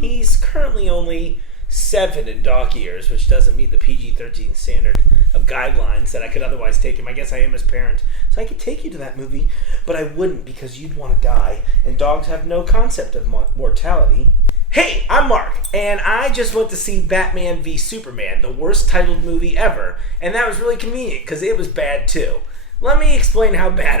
He's currently only 7 in dog years, which doesn't meet the PG-13 standard of guidelines that I could otherwise take him. I guess I am his parent. So I could take you to that movie, but I wouldn't because you'd want to die, and dogs have no concept of mortality. Hey, I'm Mark, and I just went to see Batman v Superman, the worst titled movie ever, and that was really convenient because it was bad too. Let me explain how bad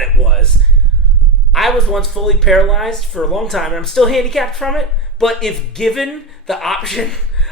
it was. I was once fully paralyzed for a long time, and I'm still handicapped from it, but if given the option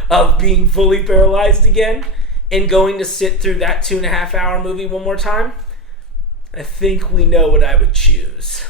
of being fully paralyzed again and going to sit through that 2.5-hour movie one more time, I think we know what I would choose.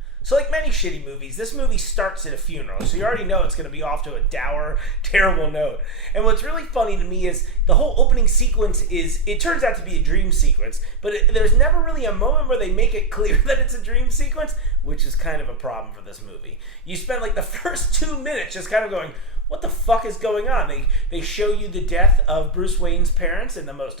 So like many shitty movies, this movie starts at a funeral, so you already know it's going to be off to a dour, terrible note. And what's really funny to me is the whole opening sequence it turns out to be a dream sequence, but there's never really a moment where they make it clear that it's a dream sequence, which is kind of a problem for this movie. You spend like the first 2 minutes just kind of going, what the fuck is going on? They show you the death of Bruce Wayne's parents in the most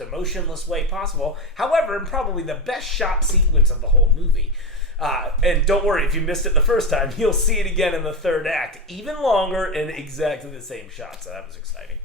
emotionless way possible. However, in probably the best shot sequence of the whole movie. And don't worry, if you missed it the first time, you'll see it again in the third act. Even longer and exactly the same shot, so that was exciting.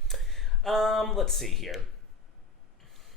Let's see here.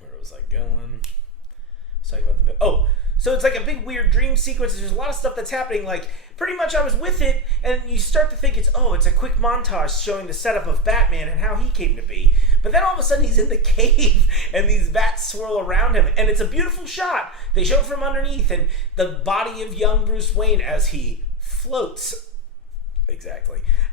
Where was I going? I was talking about so it's like a big weird dream sequence. There's a lot of stuff that's happening. Like, pretty much I was with it, and you start to think it's a quick montage showing the setup of Batman and how he came to be. But then all of a sudden he's in the cave, and these bats swirl around him, and it's a beautiful shot. They show it from underneath, and the body of young Bruce Wayne as he floats,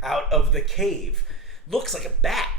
out of the cave, looks like a bat.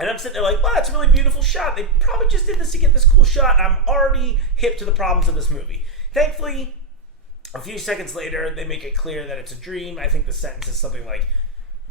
And I'm sitting there like, wow, that's a really beautiful shot. They probably just did this to get this cool shot, and I'm already hip to the problems of this movie. Thankfully, a few seconds later, they make it clear that it's a dream. I think the sentence is something like,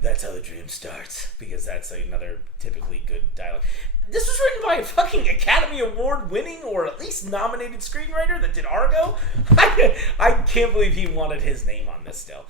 that's how the dream starts, because that's another typically good dialogue. This was written by a fucking Academy Award winning, or at least nominated screenwriter that did Argo. I can't believe he wanted his name on this still.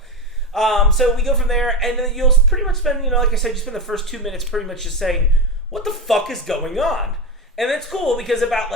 So we go from there, and then you'll pretty much spend, like I said, you spend the first 2 minutes pretty much just saying, what the fuck is going on? And it's cool, because about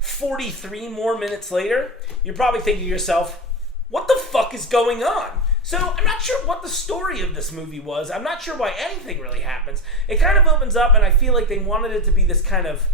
43 more minutes later, you're probably thinking to yourself, what the fuck is going on? So I'm not sure what the story of this movie was. I'm not sure why anything really happens. It kind of opens up, and I feel like they wanted it to be this kind of,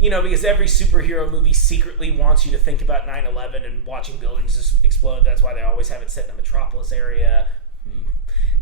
because every superhero movie secretly wants you to think about 9/11 and watching buildings just explode. That's why they always have it set in the Metropolis area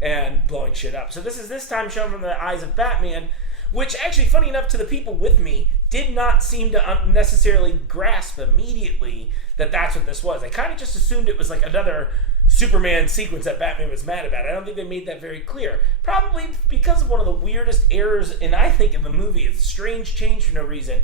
and blowing shit up. So this time shown from the eyes of Batman, which actually, funny enough, to the people with me, did not seem to necessarily grasp immediately that that's what this was. They kind of just assumed it was like another Superman sequence that Batman was mad about. I don't think they made that very clear. Probably because of one of the weirdest errors, and I think in the movie, it's a strange change for no reason.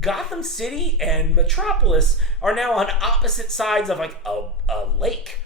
Gotham City and Metropolis are now on opposite sides of a lake.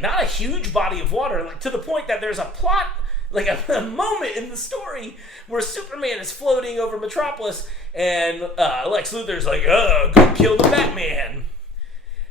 Not a huge body of water, to the point that there's a plot, a moment in the story where Superman is floating over Metropolis, and Lex Luthor's like, go kill the Batman.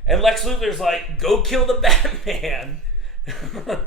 And Lex Luthor's like, go kill the Batman. You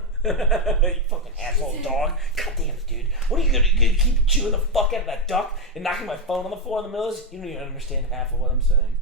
fucking asshole dog. God damn it, dude. What are you gonna keep chewing the fuck out of that duck and knocking my phone on the floor in the middle of this? You don't even understand half of what I'm saying.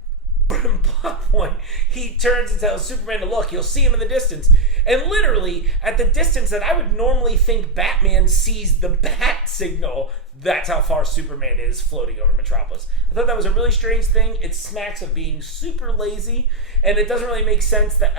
Plot point, he turns and tells Superman to look. You'll see him in the distance. And literally, at the distance that I would normally think Batman sees the bat signal, that's how far Superman is floating over Metropolis. I thought that was a really strange thing. It smacks of being super lazy, and it doesn't really make sense that,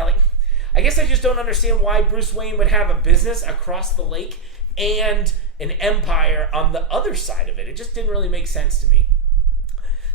I guess I just don't understand why Bruce Wayne would have a business across the lake and an empire on the other side of it. It just didn't really make sense to me.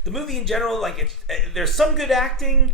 The movie in general, there's some good acting.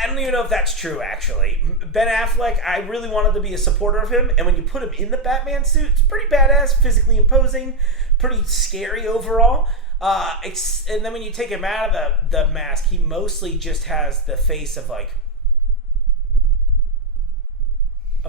I don't even know if that's true, actually. Ben Affleck, I really wanted to be a supporter of him, and when you put him in the Batman suit, it's pretty badass, physically imposing, pretty scary overall. And then when you take him out of the mask, he mostly just has the face of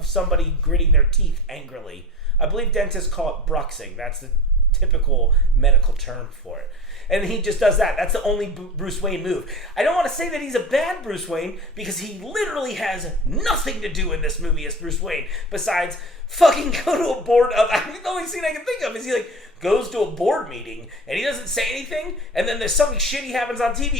somebody gritting their teeth angrily. I believe dentists call it bruxing. That's the typical medical term for it. And he just does that. That's the only Bruce Wayne move. I don't want to say that he's a bad Bruce Wayne, because he literally has nothing to do in this movie as Bruce Wayne besides fucking go to a board of... I think the only scene I can think of is he goes to a board meeting and he doesn't say anything, and then there's something shitty happens on TV and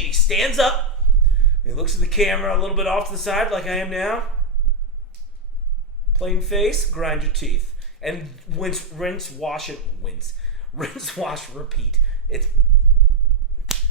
he stands up, and he looks at the camera a little bit off to the side like I am now. Plain face, grind your teeth. And rinse, wash, repeat.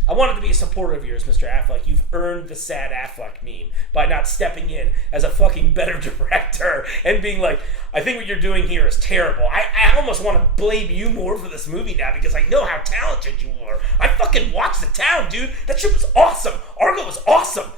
I wanted to be a supporter of yours, Mr. Affleck. You've earned the sad Affleck meme by not stepping in as a fucking better director and being like, I think what you're doing here is terrible. I almost want to blame you more for this movie now because I know how talented you are. I fucking watched The Town, dude. That shit was awesome. Argo was awesome.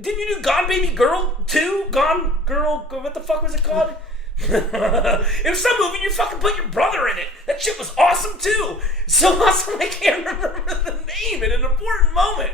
Didn't you do Gone Baby Girl 2? Gone Girl, what the fuck was it called? It was some movie and you fucking put your brother in it. That shit was awesome too. So awesome I can't remember the name in an important moment.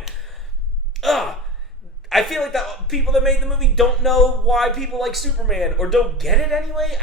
I feel like the people that made the movie don't know why people like Superman, or don't get it anyway.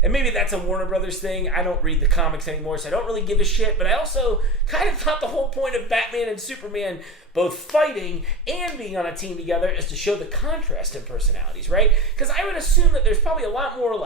And maybe that's a Warner Brothers thing. I don't read the comics anymore, so I don't really give a shit. But I also kind of thought the whole point of Batman and Superman both fighting and being on a team together is to show the contrast in personalities, right? Because I would assume that there's probably a lot more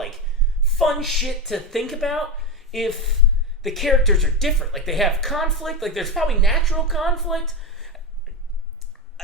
fun shit to think about if the characters are different. They have conflict. There's probably natural conflict.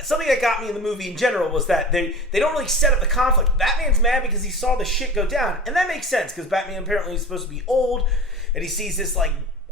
Something that got me in the movie in general was that they don't really set up the conflict. Batman's mad because he saw the shit go down. And that makes sense, because Batman apparently is supposed to be old, and he sees this,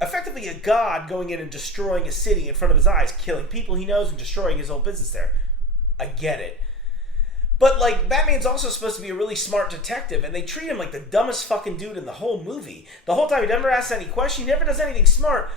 effectively a god going in and destroying a city in front of his eyes, killing people he knows and destroying his old business there. I get it. But, Batman's also supposed to be a really smart detective, and they treat him like the dumbest fucking dude in the whole movie. The whole time he never asks any question, he never does anything smart.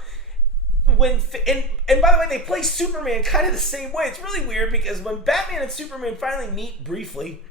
And by the way, they play Superman kind of the same way. It's really weird because when Batman and Superman finally meet briefly,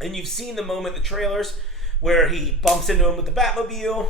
and you've seen the moment in the trailers where he bumps into him with the Batmobile,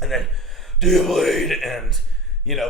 and then, do you bleed? And,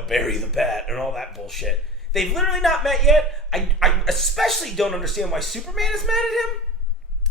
bury the bat and all that bullshit. They've literally not met yet. I especially don't understand why Superman is mad at him,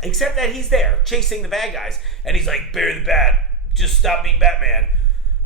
except that he's there chasing the bad guys, and he's like, bury the bat, just stop being Batman.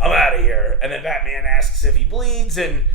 I'm out of here. And then Batman asks if he bleeds, and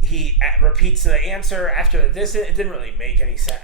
he repeats the answer after this. It didn't really make any sense.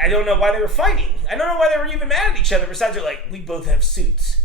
I don't know why they were fighting. I don't know why they were even mad at each other, besides they're we both have suits.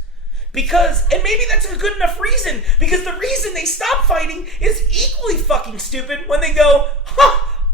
Because, and maybe that's a good enough reason, because the reason they stop fighting is equally fucking stupid when they go,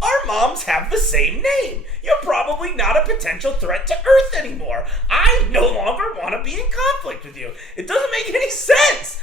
our moms have the same name. You're probably not a potential threat to Earth anymore. I no longer want to be in conflict with you. It doesn't make any sense.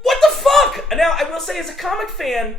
What the fuck? Now, I will say, as a comic fan,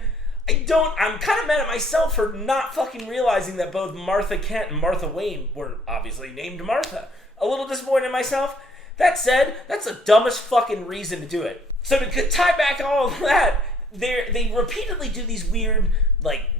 I'm kind of mad at myself for not fucking realizing that both Martha Kent and Martha Wayne were obviously named Martha. A little disappointed in myself. That said, that's the dumbest fucking reason to do it. So to tie back all of that, they repeatedly do these weird,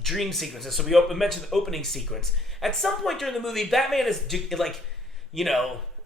dream sequences. So we mentioned the opening sequence. At some point during the movie, Batman is,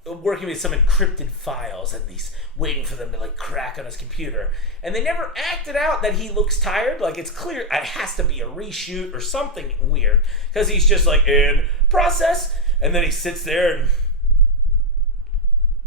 working with some encrypted files, and he's waiting for them to crack on his computer. And they never acted out that he looks tired. It's clear it has to be a reshoot or something weird, because he's just in process, and then he sits there and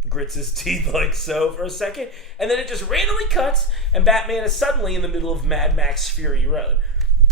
grits his teeth so for a second, and then it just randomly cuts, and Batman is suddenly in the middle of Mad Max Fury Road.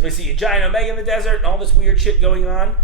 We see a giant Omega in the desert and all this weird shit going on.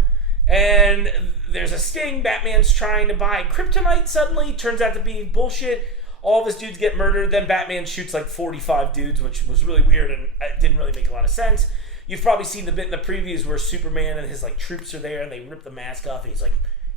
And there's a sting. Batman's trying to buy kryptonite suddenly. Turns out to be bullshit. All of his dudes get murdered. Then Batman shoots 45 dudes, which was really weird and didn't really make a lot of sense. You've probably seen the bit in the previews where Superman and his troops are there, and they rip the mask off, and he's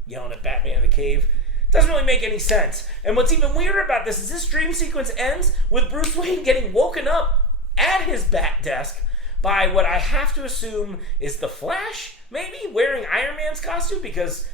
yelling at Batman in the cave. Doesn't really make any sense. And what's even weirder about this is this dream sequence ends with Bruce Wayne getting woken up at his bat desk by what I have to assume is the Flash, maybe, wearing Iron Man's costume, because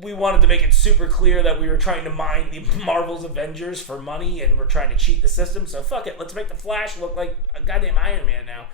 we wanted to make it super clear that we were trying to mine the Marvel's Avengers for money, and we're trying to cheat the system, so fuck it, let's make the Flash look like a goddamn Iron Man now.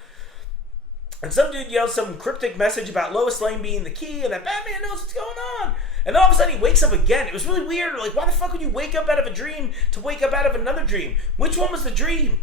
And some dude yells some cryptic message about Lois Lane being the key, and that Batman knows what's going on. And then all of a sudden he wakes up again. It was really weird. Why the fuck would you wake up out of a dream to wake up out of another dream? Which one was the dream?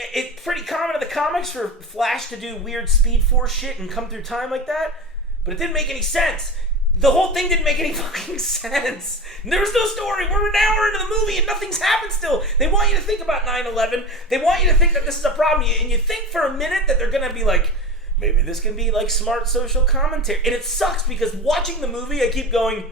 It's pretty common in the comics for Flash to do weird Speed Force shit and come through time like that, but it didn't make any sense. The whole thing didn't make any fucking sense. There was no story. We're an hour into the movie and nothing's happened still. They want you to think about 9/11. They want you to think that this is a problem. And you think for a minute that they're going to be like, maybe this can be like smart social commentary. And it sucks because watching the movie, I keep going,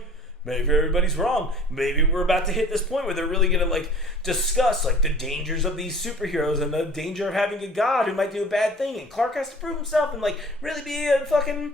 maybe everybody's wrong. Maybe we're about to hit this point where they're really going to like discuss like the dangers of these superheroes and the danger of having a god who might do a bad thing. And Clark has to prove himself and like really be a fucking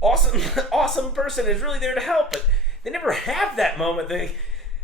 awesome person is really there to help. But they never have that moment. They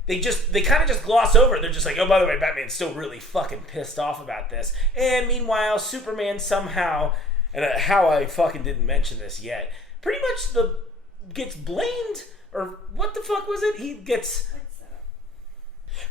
kind of just gloss over it. They're just like, oh, by the way, Batman's still really fucking pissed off about this. And meanwhile, Superman somehow, and how I fucking didn't mention this yet, pretty much gets blamed. Or what the fuck was it? He gets...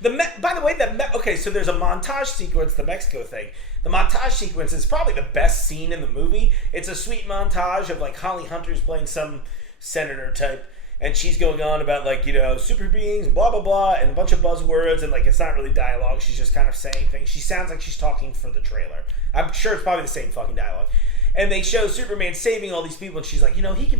By the way, okay, so there's a montage sequence, the Mexico thing. The montage sequence is probably the best scene in the movie. It's a sweet montage of like Holly Hunter's playing some senator type, and she's going on about like, you know, super beings, blah, blah, blah, and a bunch of buzzwords, and like it's not really dialogue. She's just kind of saying things. She sounds like she's talking for the trailer. I'm sure it's probably the same fucking dialogue. And they show Superman saving all these people, and she's like, you know, he can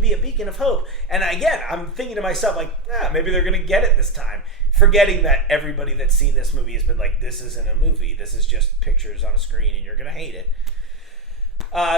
be a beacon of hope. And again, I'm thinking to myself, like, maybe they're going to get it this time. Forgetting that everybody that's seen this movie has been like, this isn't a movie. This is just pictures on a screen, and you're going to hate it.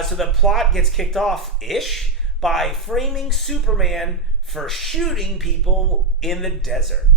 So the plot gets kicked off-ish by framing Superman for shooting people in the desert.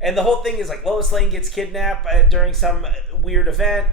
And the whole thing is like Lois Lane gets kidnapped during some weird event.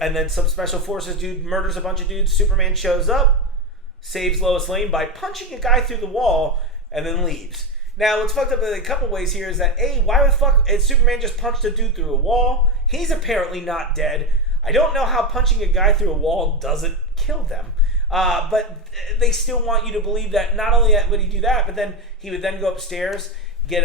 And then some special forces dude murders a bunch of dudes. Superman shows up, saves Lois Lane by punching a guy through the wall, and then leaves. Now, what's fucked up in a couple ways here is that, A, why the fuck is Superman just punched a dude through a wall? He's apparently not dead. I don't know how punching a guy through a wall doesn't kill them. But they still want you to believe that not only would he do that, but then he would then go upstairs, get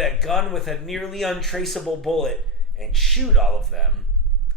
a gun with a nearly untraceable bullet, and shoot all of them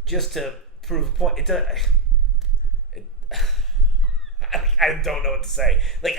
just to prove a point. I don't know what to say. Like,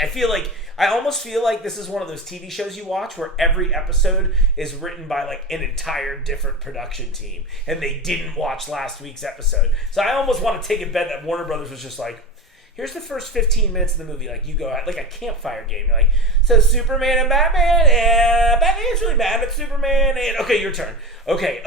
I almost feel like this is one of those TV shows you watch where every episode is written by like an entire different production team, and they didn't watch last week's episode. So I almost want to take a bet that Warner Brothers was just like, here's the first 15 minutes of the movie. Like, you go out, like a campfire game. You're like, so Superman and Batman, and Batman's really mad at Superman, and okay, your turn. Okay,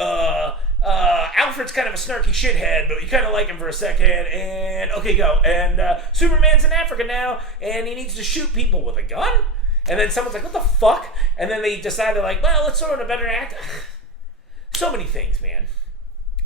Alfred's kind of a snarky shithead, but you kind of like him for a second, and okay, go. And Superman's in Africa now, and he needs to shoot people with a gun? And then someone's like, what the fuck? And then they decided, like, well, let's throw in a better act. So many things, man.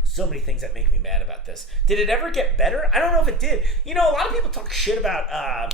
So many things that make me mad about this. Did it ever get better? I don't know if it did. You know, a lot of people talk shit about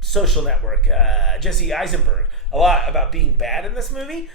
Social Network, Jesse Eisenberg, a lot about being bad in this movie.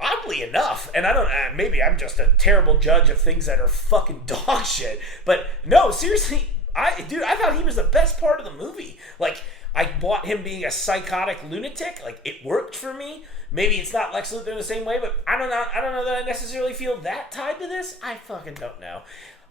Oddly enough, and I don't, maybe I'm just a terrible judge of things that are fucking dog shit, but no, seriously, I thought he was the best part of the movie. Like, I bought him being a psychotic lunatic. Like, it worked for me. Maybe it's not Lex Luthor in the same way, but I don't know that I necessarily feel that tied to this. I fucking don't know.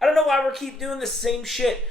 I don't know why we keep doing the same shit.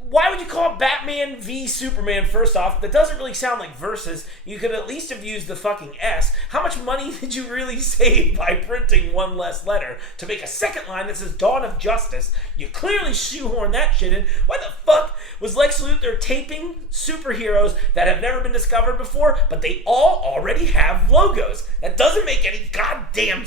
Why would you call it Batman v Superman, first off? That doesn't really sound like versus. You could at least have used the fucking S. How much money did you really save by printing one less letter to make a second line that says Dawn of Justice? You clearly shoehorned that shit in. Why the fuck was Lex Luthor taping superheroes that have never been discovered before, but they all already have logos? That doesn't make any goddamn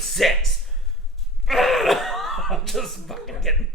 sense. I'm just fucking getting...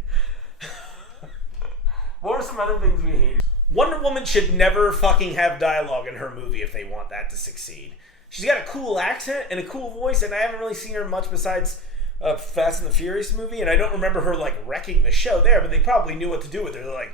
What are some other things we hate? Wonder Woman should never fucking have dialogue in her movie if they want that to succeed. She's got a cool accent and a cool voice, and I haven't really seen her much besides Fast and the Furious movie, and I don't remember her, like, wrecking the show there, but they probably knew what to do with her. They're like,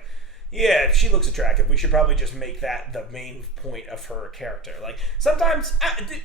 yeah, she looks attractive. We should probably just make that the main point of her character. Like, sometimes,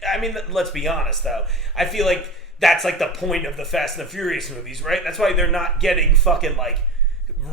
I mean, let's be honest, though. I feel like that's, like, the point of the Fast and the Furious movies, right? That's why they're not getting fucking, like,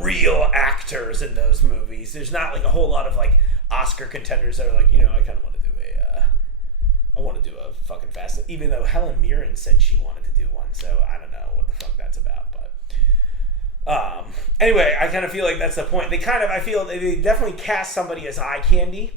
real actors in those movies. There's not like a whole lot of like Oscar contenders that are like, you know, I kind of want to do a fucking Fast, even though Helen Mirren said she wanted to do one, so I don't know what the fuck that's about. But anyway, I kind of feel like that's the point. I feel they definitely cast somebody as eye candy,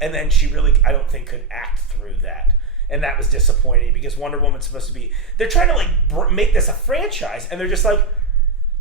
and then she really, I don't think, could act through that. And that was disappointing because Wonder Woman's supposed to be, they're trying to like make this a franchise, and they're just like,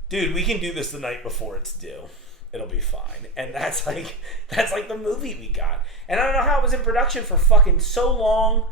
dude, we can do this the night before it's due. It'll be fine. And that's like the movie we got. And I don't know how it was in production for fucking so long.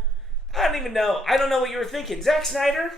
I don't even know. I don't know what you were thinking. Zack Snyder,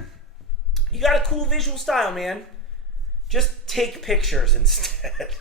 you got a cool visual style, man. Just take pictures instead.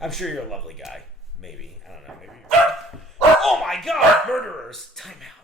I'm sure you're a lovely guy. Maybe. I don't know. Maybe you're... Oh my god! Murderers! Time out.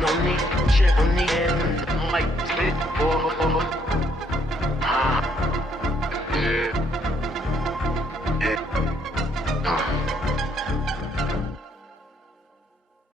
No need to shit on the end. Like spit or